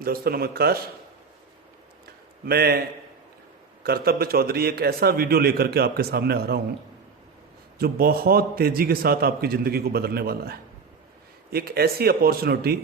दोस्तों नमस्कार। मैं कर्तव्य चौधरी एक ऐसा वीडियो लेकर के आपके सामने आ रहा हूँ जो बहुत तेज़ी के साथ आपकी ज़िंदगी को बदलने वाला है। एक ऐसी अपॉर्चुनिटी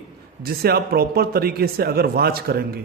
जिसे आप प्रॉपर तरीके से अगर वॉच करेंगे,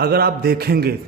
अगर आप देखेंगे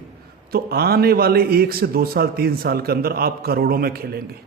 तो आने वाले 1 से 2 साल 3 साल के अंदर आप करोड़ों में खेलेंगे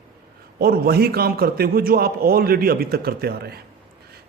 और वही काम करते हुए जो आप ऑलरेडी अभी तक करते आ रहे हैं।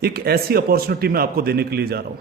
एक ऐसी अपॉर्चुनिटी मैं आपको देने के लिए जा रहा हूँ,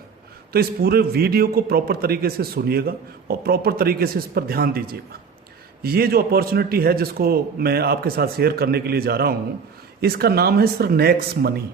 तो इस पूरे वीडियो को प्रॉपर तरीके से सुनिएगा और प्रॉपर तरीके से इस पर ध्यान दीजिएगा। ये जो अपॉर्चुनिटी है जिसको मैं आपके साथ शेयर करने के लिए जा रहा हूँ, इसका नाम है सर नेक्स्ट मनी।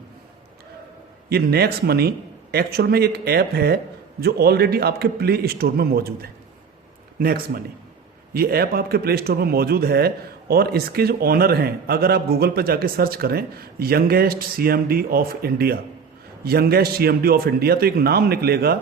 ये नेक्स्ट मनी एक्चुअल में एक ऐप है जो ऑलरेडी आपके प्ले स्टोर में मौजूद है। नेक्स्ट मनी ये ऐप आपके प्ले स्टोर में मौजूद है और इसके जो ऑनर हैं, अगर आप गूगल पर जाके सर्च करें youngest CMD of India, youngest CMD of India, तो एक नाम निकलेगा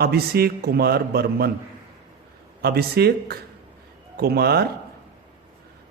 अभिषेक कुमार बर्मन। अभिषेक कुमार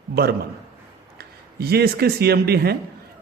बर्मन ये इसके सीएमडी हैं।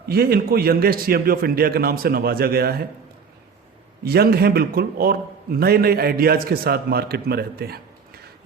ये इनको यंगेस्ट सीएमडी ऑफ इंडिया के नाम से नवाजा गया है। यंग हैं बिल्कुल और नए नए आइडियाज़ के साथ मार्केट में रहते हैं।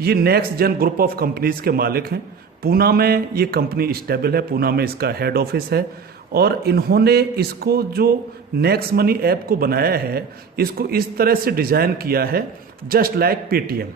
ये next gen group of companies के मालिक हैं। पूना में ये कंपनी स्टेबल है, पूना में इसका हेड ऑफिस है और इन्होंने इसको जो नेक्स्ट मनी ऐप को बनाया है, इसको इस तरह से डिज़ाइन किया है जस्ट लाइक पेटीएम।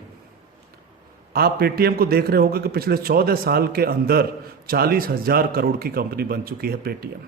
आप पेटीएम को देख रहे होंगे कि पिछले 14 साल के अंदर 40,000 करोड़ की कंपनी बन चुकी है पेटीएम।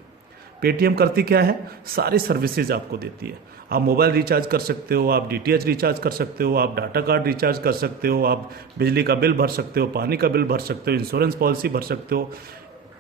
पेटीएम करती क्या है? सारी सर्विसेज आपको देती है। आप मोबाइल रिचार्ज कर सकते हो, आप डीटीएच रिचार्ज कर सकते हो, आप डाटा कार्ड रिचार्ज कर सकते हो, आप बिजली का बिल भर सकते हो, पानी का बिल भर सकते हो, इंश्योरेंस पॉलिसी भर सकते हो,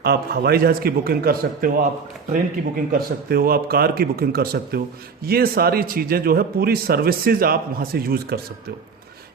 आप हवाई जहाज़ की बुकिंग कर सकते हो, आप ट्रेन की बुकिंग कर सकते हो, आप कार की बुकिंग कर सकते हो। ये सारी चीज़ें जो है पूरी सर्विसेज आप वहाँ से यूज़ कर सकते हो।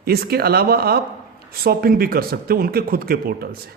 इसके अलावा आप शॉपिंग भी कर सकते हो उनके खुद के पोर्टल से,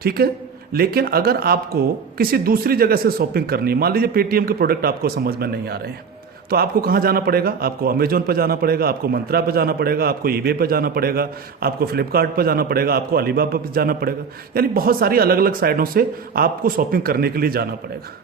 ठीक है। लेकिन अगर आपको किसी दूसरी जगह से शॉपिंग करनी है, मान लीजिए पेटीएम के प्रोडक्ट आपको समझ में नहीं आ रहे हैं, तो आपको कहाँ जाना पड़ेगा? आपको अमेजोन पर जाना पड़ेगा, आपको मंत्रा पर जाना पड़ेगा, आपको ईबे पर जाना पड़ेगा, आपको फ्लिपकार्ट पर जाना पड़ेगा, आपको अलीबाबा पर जाना पड़ेगा। यानी बहुत सारी अलग अलग साइटों से आपको शॉपिंग करने के लिए जाना पड़ेगा।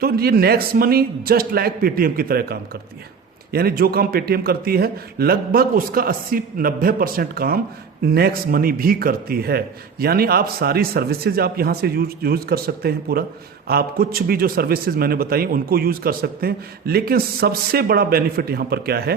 तो ये next money just like Paytm की तरह काम करती है। यानी जो काम पेटीएम करती है लगभग उसका 80-90% काम नेक्स्ट मनी भी करती है। यानी आप सारी सर्विसेज आप यहाँ से यूज कर सकते हैं पूरा। आप कुछ भी जो सर्विसेज मैंने बताई उनको यूज कर सकते हैं। लेकिन सबसे बड़ा बेनिफिट यहाँ पर क्या है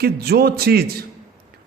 कि जो चीज़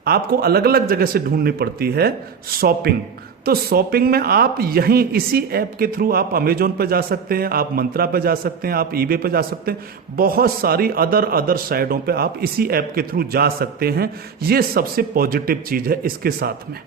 आपको अलग अलग जगह से ढूंढनी पड़ती है, शॉपिंग, तो शॉपिंग में आप यहीं इसी ऐप के थ्रू आप अमेजोन पे जा सकते हैं, आप मंत्रा पे जा सकते हैं, आप ईबे पे जा सकते हैं, बहुत सारी अदर साइटों पे आप इसी ऐप के थ्रू जा सकते हैं। ये सबसे पॉजिटिव चीज़ है इसके साथ में।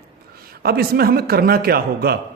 अब इसमें हमें करना क्या होगा?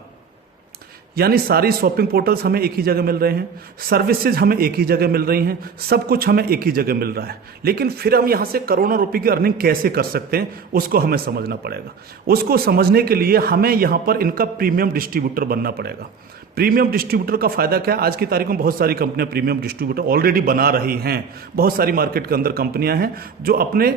यानी सारी शॉपिंग पोर्टल्स हमें एक ही जगह मिल रहे हैं, सर्विसेज हमें एक ही जगह मिल रही हैं, सब कुछ हमें एक ही जगह मिल रहा है। लेकिन फिर हम यहाँ से करोड़ों रुपए की अर्निंग कैसे कर सकते हैं उसको हमें समझना पड़ेगा। उसको समझने के लिए हमें यहाँ पर इनका प्रीमियम डिस्ट्रीब्यूटर बनना पड़ेगा। प्रीमियम डिस्ट्रीब्यूटर का फायदा क्या है? आज की तारीख में बहुत सारी कंपनियां प्रीमियम डिस्ट्रीब्यूटर ऑलरेडी बना रही हैं। बहुत सारी मार्केट के अंदर कंपनियां हैं जो अपने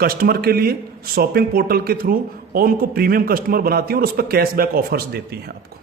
कस्टमर के लिए शॉपिंग पोर्टल के थ्रू और उनको प्रीमियम कस्टमर बनाती हैं और उस पर कैशबैक ऑफर्स देती हैं आपको।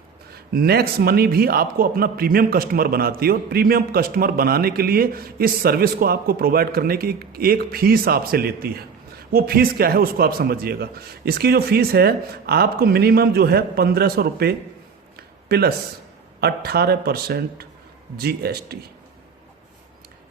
नेक्स्ट मनी भी आपको अपना प्रीमियम कस्टमर बनाती है और प्रीमियम कस्टमर बनाने के लिए इस सर्विस को आपको प्रोवाइड करने की एक फीस आपसे लेती है। वो फीस क्या है उसको आप समझिएगा। इसकी जो फीस है आपको मिनिमम जो है 1,500 रुपये प्लस 18% GST,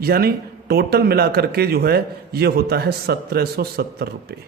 यानी टोटल मिलाकर के जो है ये होता है 1,770 रुपये।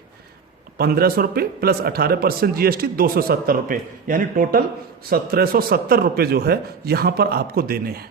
1,500 रुपये प्लस 18% GST 270 रुपये, यानी टोटल 1,770 रुपये जो है यहाँ पर आपको देने हैं।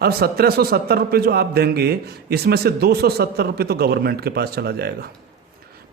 अब 1,770 रुपये जो आप देंगे, इसमें से 270 रुपये तो गवर्नमेंट के पास चला जाएगा।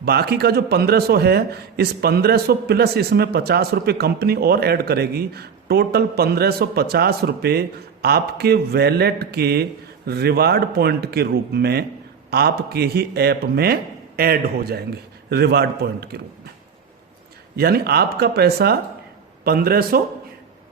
बाकी का जो 1,500 है, इस 1,500 प्लस इसमें 50 रुपये कंपनी और ऐड करेगी। टोटल 1,550 रुपये आपके वैलेट के रिवार्ड पॉइंट के रूप में आपके ही ऐप में ऐड हो जाएंगे, रिवार्ड पॉइंट के रूप में। यानी आपका पैसा 1,500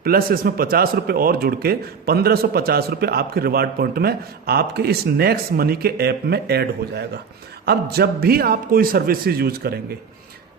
प्लस इसमें 50 रुपये और जुड़ के 1,550 रुपये आपके रिवार्ड पॉइंट में आपके इस नेक्स्ट मनी के ऐप में ऐड हो जाएगा। अब जब भी आप कोई सर्विसेज यूज करेंगे,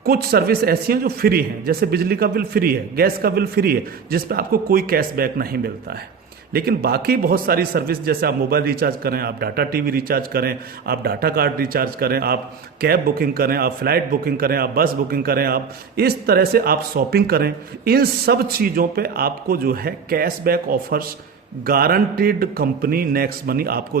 कुछ सर्विस ऐसी हैं जो फ्री हैं, जैसे बिजली का बिल फ्री है, गैस का बिल फ्री है, जिस पे आपको कोई कैशबैक नहीं मिलता है। लेकिन बाकी बहुत सारी सर्विस, जैसे आप मोबाइल रिचार्ज करें, आप डाटा टीवी रिचार्ज करें, आप डाटा कार्ड रिचार्ज करें, आप कैब बुकिंग करें, आप फ्लाइट बुकिंग करें, आप बस बुकिंग करें, आप इस तरह से आप शॉपिंग करें, इन सब चीज़ों पे आपको जो है cashback offers guaranteed company next money आपको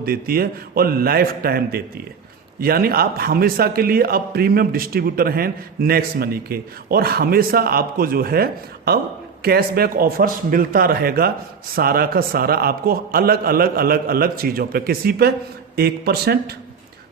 देती है और लाइफ टाइम देती है। यानी आप हमेशा के लिए अब प्रीमियम डिस्ट्रीब्यूटर हैं नेक्स्ट मनी के, और हमेशा आपको जो है अब कैशबैक ऑफर्स मिलता रहेगा, सारा का सारा आपको अलग अलग अलग अलग चीज़ों पे, किसी पे 1%,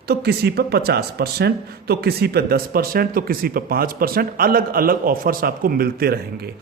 तो किसी पे 50%, तो किसी पे 10%, तो किसी पे 5%, अलग अलग ऑफर्स आपको मिलते रहेंगे।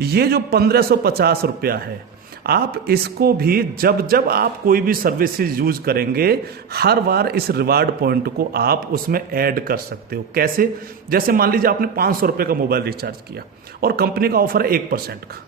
ये जो 1550 रुपया है, आप इसको भी जब जब आप कोई भी सर्विसेज यूज करेंगे, हर बार इस रिवार्ड पॉइंट को आप उसमें ऐड कर सकते हो। कैसे? जैसे मान लीजिए आपने 500 रुपये का मोबाइल रिचार्ज किया और कंपनी का ऑफर है 1% का,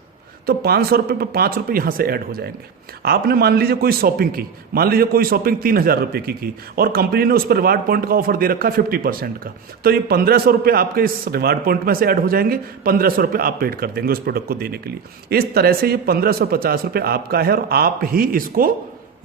तो 500 रुपये पे 5 रुपये यहाँ से ऐड हो जाएंगे। आपने मान लीजिए कोई शॉपिंग की, मान लीजिए कोई शॉपिंग 3000 रुपये की और कंपनी ने उस पर रिवार्ड पॉइंट का ऑफर दे रखा है 50% का, तो ये 1500 रुपये आपके इस रिवार्ड पॉइंट में से ऐड हो जाएंगे, 1500 रुपये आप पेड कर देंगे उस प्रोडक्ट को देने के लिए। इस तरह से ये 1550 रुपये आपका है और आप ही इसको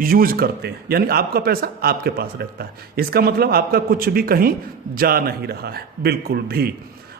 यूज करते हैं, यानी आपका पैसा आपके पास रहता है। इसका मतलब आपका कुछ भी कहीं जा नहीं रहा है, बिल्कुल भी।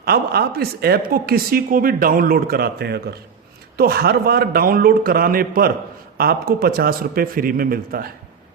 अब आप इस ऐप को किसी को भी डाउनलोड कराते हैं अगर, तो हर बार डाउनलोड कराने पर आपको 50 रुपये फ्री में मिलता है,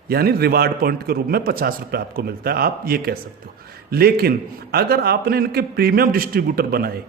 यानी रिवार्ड पॉइंट के रूप में 50 रुपये आपको मिलता है, आप ये कह सकते हो। लेकिन अगर आपने इनके प्रीमियम डिस्ट्रीब्यूटर बनाए,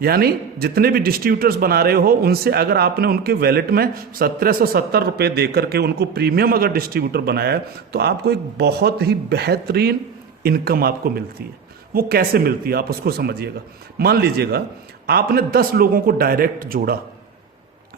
यानी जितने भी डिस्ट्रीब्यूटर्स बना रहे हो उनसे अगर आपने उनके वैलेट में 1770 रुपये दे करके उनको प्रीमियम अगर डिस्ट्रीब्यूटर बनाया, तो आपको एक बहुत ही बेहतरीन इनकम आपको मिलती है। वो कैसे मिलती है आप उसको समझिएगा। मान लीजिएगा आपने 10 लोगों को डायरेक्ट जोड़ा,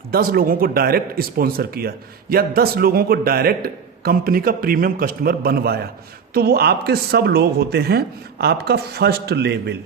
10 लोगों को डायरेक्ट स्पॉन्सर किया, या 10 लोगों को डायरेक्ट कंपनी का प्रीमियम कस्टमर बनवाया, तो वो आपके सब लोग होते हैं आपका फर्स्ट लेवल।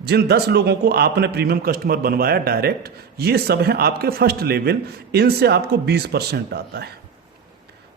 जिन 10 लोगों को आपने प्रीमियम कस्टमर बनवाया डायरेक्ट, ये सब हैं आपके फर्स्ट लेवल। इनसे आपको 20% आता है।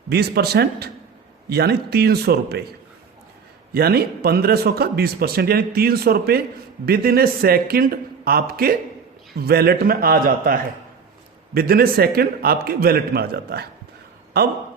20% यानी 300 रुपये, यानी 1500 का 20%, यानी 300 रुपये विद इन ए सेकेंड आपके वैलेट में आ जाता है। विद इन ए सेकेंड आपके वैलेट में आ जाता है। अब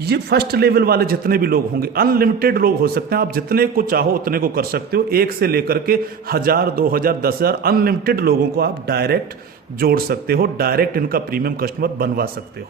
ये फर्स्ट लेवल वाले जितने भी लोग होंगे, अनलिमिटेड लोग हो सकते हैं, आप जितने को चाहो उतने को कर सकते हो, 1 से लेकर के 1000, 2000, 10,000 अनलिमिटेड लोगों को आप डायरेक्ट जोड़ सकते हो, डायरेक्ट इनका प्रीमियम कस्टमर बनवा सकते हो।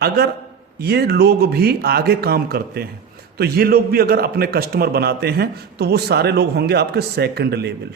अगर ये लोग भी आगे काम करते हैं, तो ये लोग भी अगर अपने कस्टमर बनाते हैं, तो वो सारे लोग होंगे आपके सेकंड लेवल।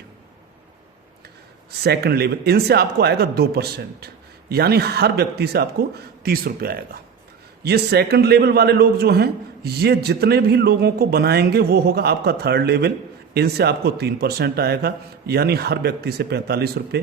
सेकंड लेवल, इनसे आपको आएगा 2%, यानी हर व्यक्ति से आपको 30 रुपये आएगा। ये सेकंड लेवल वाले लोग जो हैं, ये जितने भी लोगों को बनाएंगे वो होगा आपका थर्ड लेवल। इनसे आपको 3% आएगा, यानी हर व्यक्ति से 45 रुपये।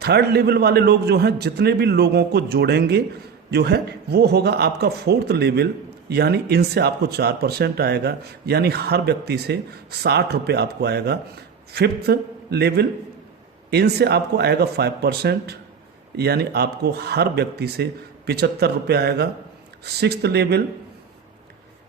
थर्ड लेवल वाले लोग जो हैं, जितने भी लोगों को जोड़ेंगे जो है, वो होगा आपका फोर्थ लेवल, यानी इनसे आपको 4% आएगा, यानी हर व्यक्ति से 60 रुपये आपको आएगा। फिफ्थ लेवल, इनसे आपको आएगा 5%, यानी आपको हर व्यक्ति से 75 रुपये आएगा। सिक्स्थ लेवल,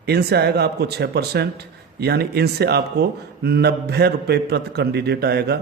इनसे आएगा आपको 6%, यानी इनसे आपको 90 रुपये प्रति कैंडिडेट आएगा।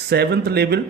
सेवन्थ लेवल,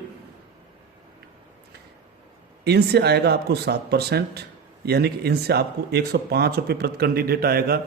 इनसे आएगा आपको 7%, यानी कि इनसे आपको 105 रुपये प्रति कैंडिडेट आएगा।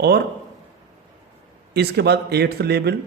और इसके बाद 8th लेवल,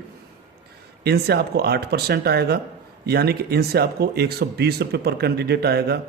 इनसे आपको 8% आएगा, यानी कि इनसे आपको 120 रुपये पर कैंडिडेट आएगा।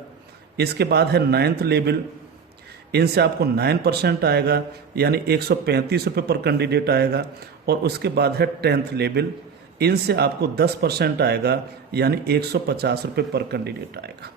इसके बाद है 9th लेवल, इनसे आपको 9% आएगा, यानी 135 रुपये पर कैंडिडेट आएगा। और उसके बाद है 10th लेवल, इनसे आपको 10% आएगा, यानी 150 रुपये पर कैंडिडेट आएगा।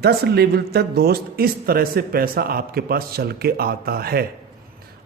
10 लेवल तक दोस्त इस तरह से पैसा आपके पास चल के आता है।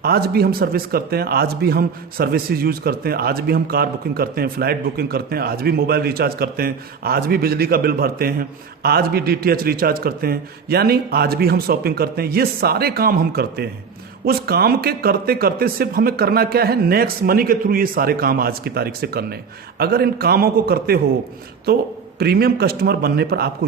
आज भी हम सर्विस करते हैं, आज भी हम सर्विसेज यूज करते हैं, आज भी हम कार बुकिंग करते हैं, फ्लाइट बुकिंग करते हैं, आज भी मोबाइल रिचार्ज करते हैं, आज भी बिजली का बिल भरते हैं, आज भी DTH रिचार्ज करते हैं, यानी आज भी हम शॉपिंग करते हैं। ये सारे काम हम करते हैं। उस काम के करते करते सिर्फ हमें करना क्या है, नेक्स्ट मनी के थ्रू ये सारे काम आज की तारीख से करने हैं। अगर इन कामों को करते हो तो प्रीमियम कस्टमर बनने पर आपको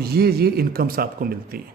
ये इनकम्स आपको मिलती है।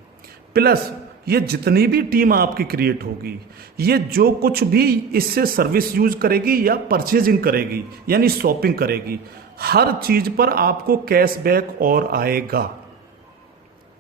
प्लस ये जितनी भी टीम आपकी क्रिएट होगी, ये जो कुछ भी इससे सर्विस यूज करेगी या परचेजिंग करेगी, यानी शॉपिंग करेगी, हर चीज पर आपको कैशबैक और आएगा।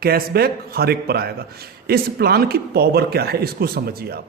कैशबैक हर एक पर आएगा। इस प्लान की पावर क्या है इसको समझिए आप।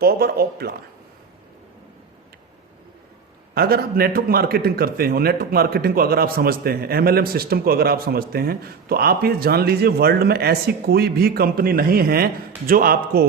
पावर ऑफ प्लान, अगर आप नेटवर्क मार्केटिंग करते हैं और नेटवर्क मार्केटिंग को अगर आप समझते हैं, एमएलएम सिस्टम को अगर आप समझते हैं, तो आप ये जान लीजिए वर्ल्ड में ऐसी कोई भी कंपनी नहीं है जो आपको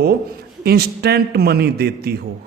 इंस्टेंट मनी देती हो।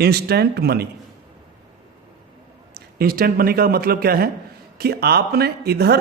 इंस्टेंट मनी, इंस्टेंट मनी का मतलब क्या है कि आपने इधर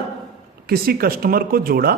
किसी कस्टमर को जोड़ा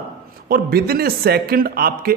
और विद इन ए सेकेंड आपके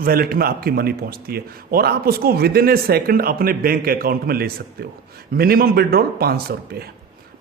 वैलेट में आपकी मनी पहुंचती है और आप उसको विद इन ए सेकेंड अपने बैंक अकाउंट में ले सकते हो। मिनिमम विड्रॉल 500 रुपये,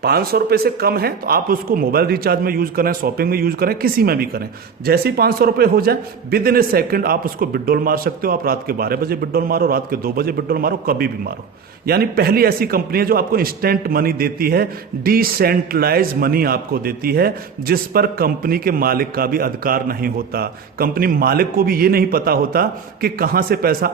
500 रुपये से कम है तो आप उसको मोबाइल रिचार्ज में यूज करें, शॉपिंग में यूज करें, किसी में भी करें। जैसे ही 500 रुपये हो जाए विद इन ए सेकेंड आप उसको विड्रॉल मार सकते हो। आप रात के 12 बजे विड्रॉल मारो, रात के 2 बजे विड्रॉल मारो, कभी भी मारो। यानी पहली ऐसी कंपनी है जो आपको इंस्टेंट मनी देती है, डिसेंट्रलाइज मनी आपको देती है, जिस पर कंपनी के मालिक का भी अधिकार नहीं होता। कंपनी मालिक को भी ये नहीं पता होता कि कहां से पैसा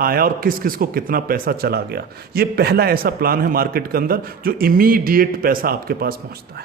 आया और किस किस को कितना पैसा चला गया। ये पहला ऐसा प्लान है मार्केट के अंदर जो इमीडिएट पैसा आपके पास पहुंचता है।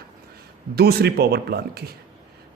दूसरी पावर प्लान की,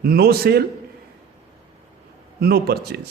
नो सेल नो परचेज।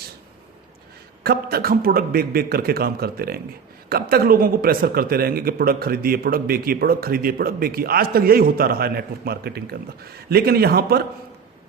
कब तक हम प्रोडक्ट बेक बेक करके काम करते रहेंगे? कब तक लोगों को प्रेशर करते रहेंगे कि प्रोडक्ट खरीदिए, प्रोडक्ट बेचिए, प्रोडक्ट खरीदिए, प्रोडक्ट बेचिए? आज तक यही होता रहा है नेटवर्क मार्केटिंग के अंदर। लेकिन यहां पर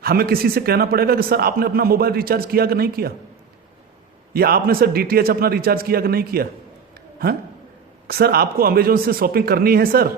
हमें किसी से कहना पड़ेगा कि सर आपने अपना मोबाइल रिचार्ज किया कि नहीं किया, या आपने सर डीटीएच अपना रिचार्ज किया कि नहीं किया, हाँ सर आपको अमेजोन से शॉपिंग करनी है सर,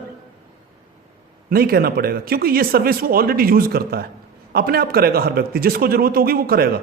नहीं कहना पड़ेगा, क्योंकि ये सर्विस वो ऑलरेडी यूज करता है। अपने आप करेगा, हर व्यक्ति जिसको जरूरत होगी वो करेगा,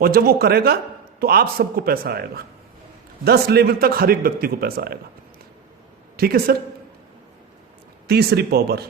और जब वो करेगा तो आप सबको पैसा आएगा। 10 लेवल तक हर एक व्यक्ति को पैसा आएगा। ठीक है सर। तीसरी पावर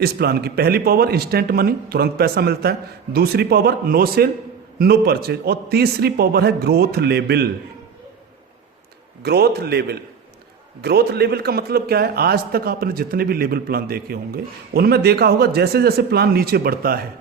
इस प्लान की, पहली पावर इंस्टेंट मनी, तुरंत पैसा मिलता है। दूसरी power no sale no purchase, और तीसरी पावर है growth level. Growth level, growth level का मतलब क्या है? आज तक आपने जितने भी लेवल प्लान देखे होंगे उनमें देखा होगा जैसे जैसे प्लान नीचे बढ़ता है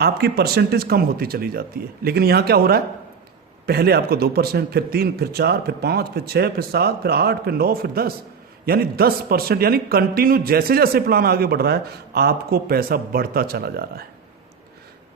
आपकी परसेंटेज कम होती चली जाती है। लेकिन यहां क्या हो रहा है? पहले आपको 2%, फिर 3, फिर 4, फिर 5, फिर 6, फिर 7, फिर 8, फिर 9, फिर 10, यानी 10%, यानी कंटिन्यू जैसे जैसे प्लान आगे बढ़ रहा है आपको पैसा बढ़ता चला जा रहा है।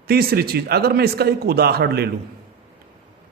तीसरी चीज, अगर मैं इसका एक उदाहरण ले लूं,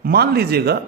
मान लीजिएगा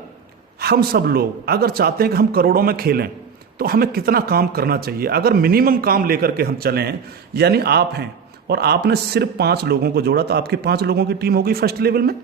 हम सब लोग अगर चाहते हैं कि हम करोड़ों में खेलें तो हमें कितना काम करना चाहिए? अगर मिनिमम काम लेकर के हम चलें, यानी आप हैं और आपने सिर्फ 5 लोगों को जोड़ा तो आपकी 5 लोगों की टीम होगी फर्स्ट लेवल में।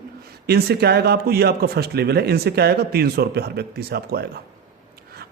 इनसे क्या आएगा आपको? ये आपका फर्स्ट लेवल है, इनसे क्या आएगा? 300 रुपये हर व्यक्ति से आपको आएगा।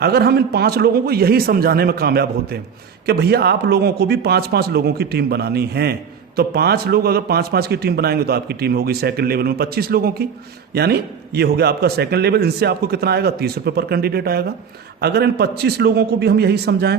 अगर हम इन 5 लोगों को यही समझाने में कामयाब होते हैं कि भैया आप लोगों को भी 5-5 लोगों की टीम बनानी है, तो 5 लोग अगर 5-5 की टीम बनाएंगे तो आपकी टीम होगी सेकंड लेवल में 25 लोगों की, यानी ये हो गया आपका सेकंड लेवल। इनसे आपको कितना आएगा? 30 रुपये पर कैंडिडेट आएगा। अगर इन 25 लोगों को भी हम यही समझाएं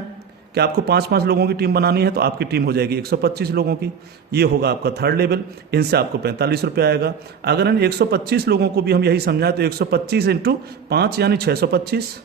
कि आपको 5-5 लोगों की टीम बनानी है तो आपकी टीम हो जाएगी 125 लोगों की, ये होगा आपका थर्ड लेवल। इनसे आपको 45 रुपये आएगा। अगर इन 125 लोगों को भी हम यही समझाएं तो 125 × 5 यानी 625,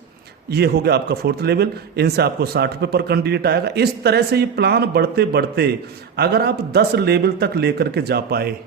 ये हो गया आपका फोर्थ लेवल। इनसे आपको 60 रुपये पर कैंडिडेट आएगा। इस तरह से ये प्लान बढ़ते बढ़ते अगर आप 10 लेवल तक लेकर के जा पाए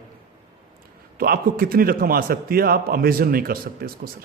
तो आपको कितनी रकम आ सकती है आप इमेजिन नहीं कर सकते इसको सर।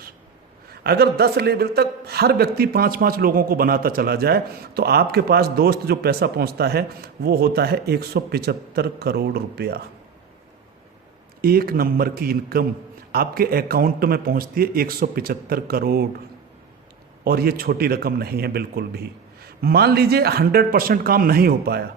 अगर 10 लेवल तक हर व्यक्ति 5-5 लोगों को बनाता चला जाए तो आपके पास दोस्त जो पैसा पहुंचता है वो होता है 175 करोड़ रुपया। एक नंबर की इनकम आपके अकाउंट में पहुंचती है 175 करोड़, और ये छोटी रकम नहीं है बिल्कुल भी। मान लीजिए 100% काम नहीं हो पाया,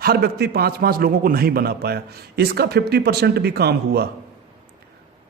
हर व्यक्ति 5-5 लोगों को नहीं बना पाया, इसका 50% भी काम हुआ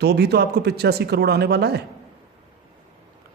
तो भी तो आपको 85 करोड़ आने वाला है।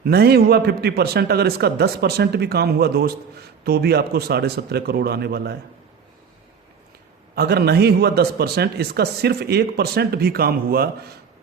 नहीं हुआ 50%, अगर इसका 10% भी काम हुआ दोस्त तो भी आपको 17.5 करोड़ आने वाला है। अगर नहीं हुआ 10%, इसका सिर्फ 1% भी काम हुआ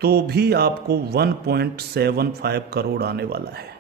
तो भी आपको 1.75 करोड़ आने वाला है।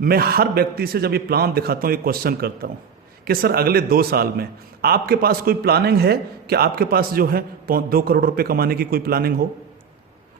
मैं हर व्यक्ति से जब ये प्लान दिखाता हूँ ये क्वेश्चन करता हूँ कि सर अगले 2 साल में आपके पास कोई प्लानिंग है कि आपके पास जो है 2 करोड़ रुपए कमाने की कोई प्लानिंग हो?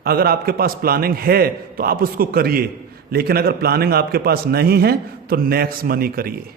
अगर आपके पास प्लानिंग है तो आप उसको करिए, लेकिन अगर प्लानिंग आपके पास नहीं है तो नेक्स्ट मनी करिए,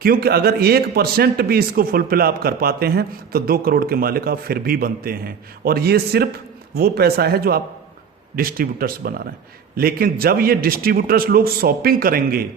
क्योंकि अगर 1% भी इसको फुलफिल आप कर पाते हैं तो 2 करोड़ के मालिक आप फिर भी बनते हैं। और ये सिर्फ वो पैसा है जो आप डिस्ट्रीब्यूटर्स बना रहे हैं। लेकिन जब ये डिस्ट्रीब्यूटर्स लोग शॉपिंग करेंगे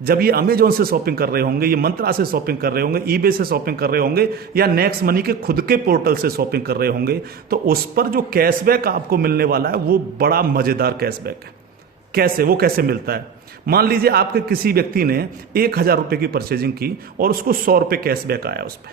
जब ये अमेजोन से शॉपिंग कर रहे होंगे, ये मंत्रा से शॉपिंग कर रहे होंगे, ईबे से शॉपिंग कर रहे होंगे, या नेक्स्ट मनी के खुद के पोर्टल से शॉपिंग कर रहे होंगे, तो उस पर जो कैशबैक आपको मिलने वाला है वो बड़ा मजेदार कैशबैक है। कैसे, वो कैसे मिलता है? मान लीजिए आपके किसी व्यक्ति ने 1,000 रुपए की परचेजिंग की और उसको 100 रुपए कैशबैक आया उस पर,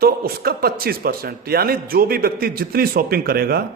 तो उसका 25%, यानी जो भी व्यक्ति जितनी शॉपिंग करेगा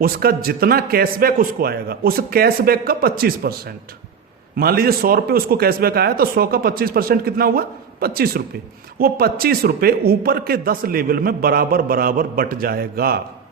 उसका जितना कैशबैक उसको आएगा, उस कैशबैक का 25%। मान लीजिए 100 रुपए उसको कैशबैक आया, तो 100 का 25% कितना हुआ? 25 रुपए। वो 25 रुपए ऊपर के 10 लेवल में बराबर बराबर बट जाएगा।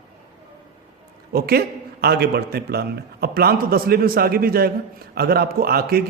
ओके, आगे बढ़ते हैं प्लान में। अब प्लान तो 10 लेवल से आगे भी जाएगा। अगर आपको आगे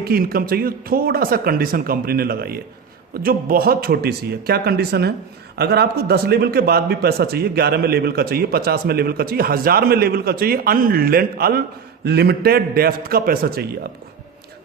की इनकम चाहिए तो थोड़ा सा कंडीशन कंपनी ने लगाई है जो बहुत छोटी सी है। क्या कंडीशन है? अगर आपको 10 लेवल के बाद भी पैसा चाहिए, 11 में लेवल का चाहिए, 50 में लेवल का चाहिए, 1000 में लेवल का चाहिए, अनलिमिटेड डेप्थ का पैसा चाहिए आपको,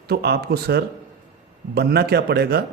तो आपको सर बनना क्या पड़ेगा?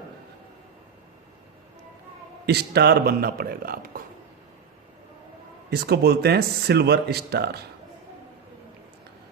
स्टार बनना पड़ेगा आपको। इसको बोलते हैं सिल्वर स्टार।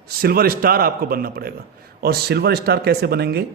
सिल्वर स्टार आपको बनना पड़ेगा। और सिल्वर स्टार कैसे बनेंगे?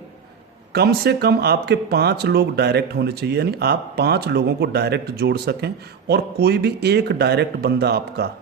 कम से कम आपके 5 लोग डायरेक्ट होने चाहिए, यानी आप 5 लोगों को डायरेक्ट जोड़ सकें, और कोई भी एक डायरेक्ट बंदा आपका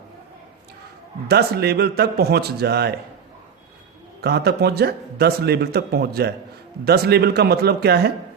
10 लेवल तक पहुंच जाए। कहां तक पहुंच जाए? 10 लेवल तक पहुंच जाए। 10 लेवल का मतलब क्या है?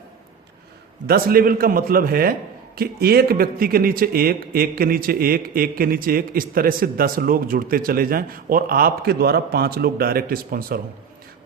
10 लेवल का मतलब है कि एक व्यक्ति के नीचे एक, एक के नीचे एक, एक के नीचे एक, इस तरह से 10 लोग जुड़ते चले जाएं और आपके द्वारा 5 लोग डायरेक्ट स्पॉन्सर हों।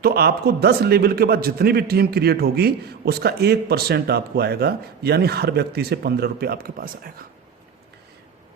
तो आपको 10 लेवल के बाद जितनी भी टीम क्रिएट होगी उसका 1% आपको आएगा, यानी हर व्यक्ति से 15 रुपये आपके पास आएगा।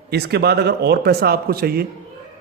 इसके बाद अगर और पैसा आपको चाहिए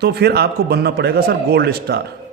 तो फिर आपको बनना पड़ेगा सर गोल्ड स्टार।